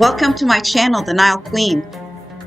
Welcome to my channel, The Nile Queen.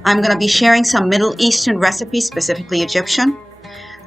I'm going to be sharing some Middle Eastern recipes, specifically Egyptian.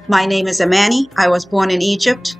My name is Amani. I was born in Egypt,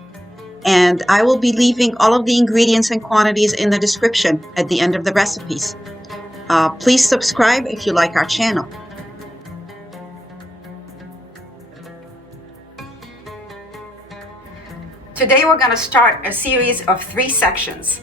and I will be leaving all of the ingredients and quantities in the description at the end of the recipes. Please subscribe if you like our channel. Today we're going to start a series of 3 sections.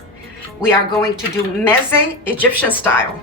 We are going to do meze Egyptian style,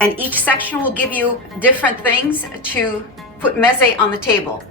and each section will give you different things to put meze on the table.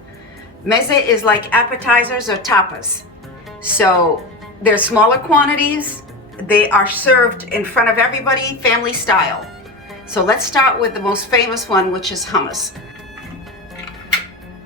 Meze is like appetizers or tapas. So they're smaller quantities. They are served in front of everybody, family style. So let's start with the most famous one, which is hummus.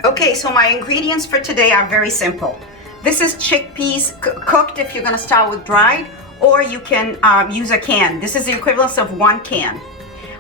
Okay, so my ingredients for today are very simple. This is chickpeas cooked if you're going to start with dried, or you can use a can. This is the equivalent of 1 can.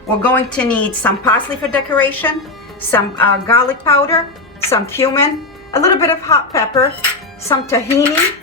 We're going to need some parsley for decoration, some garlic powder, some cumin, a little bit of hot pepper, some tahini,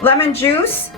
lemon juice,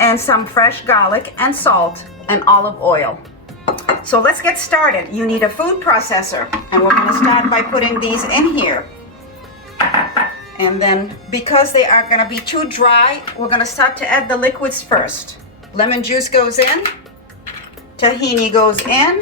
and some fresh garlic and salt and olive oil. So let's get started. You need a food processor, and we're going to start by putting these in here. And then, because they are going to be too dry, we're going to start to add the liquids first. Lemon juice goes in, tahini goes in,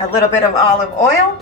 a little bit of olive oil,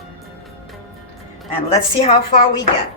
and let's see how far we get.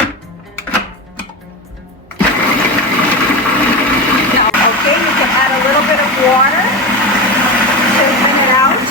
Now, okay, you can add a little bit of water to thin it out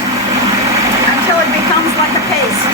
until it becomes like a paste.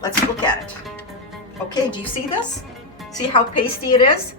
Let's look at it. Okay, do you see this? See how pasty it is?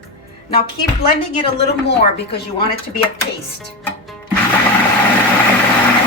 Now keep blending it a little more because you want it to be a paste. And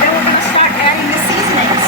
then we're going to start adding the seasonings.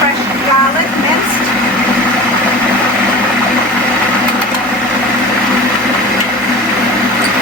Fresh garlic minced.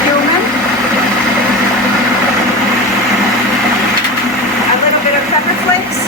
Cumin. A little bit of pepper flakes.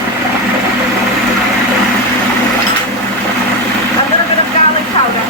A little bit of garlic powder.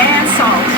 And salt.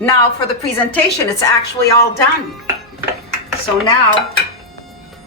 Now for the presentation, it's actually all done. So now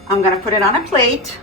I'm going to put it on a plate.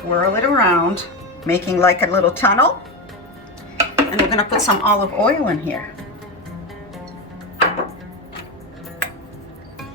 Twirl it around, making like a little tunnel. And we're going to put some olive oil in here.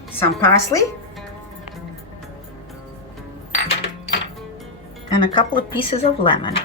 Some parsley. And a couple of pieces of lemon.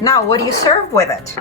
Now, what do you serve with it?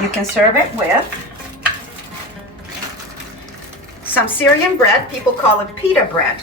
You can serve it with some Syrian bread. People call it pita bread.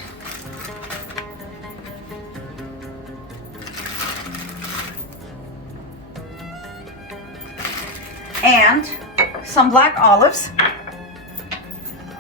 And some black olives.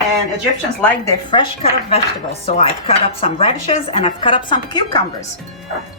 And Egyptians like their fresh cut of vegetables, so I've cut up some radishes and I've cut up some cucumbers.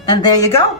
And there you go.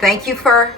Thank you for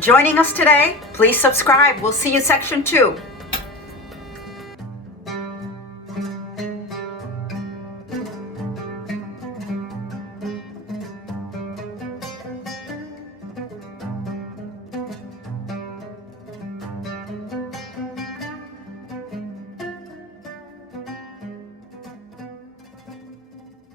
joining us today. Please subscribe. We'll see you in section 2.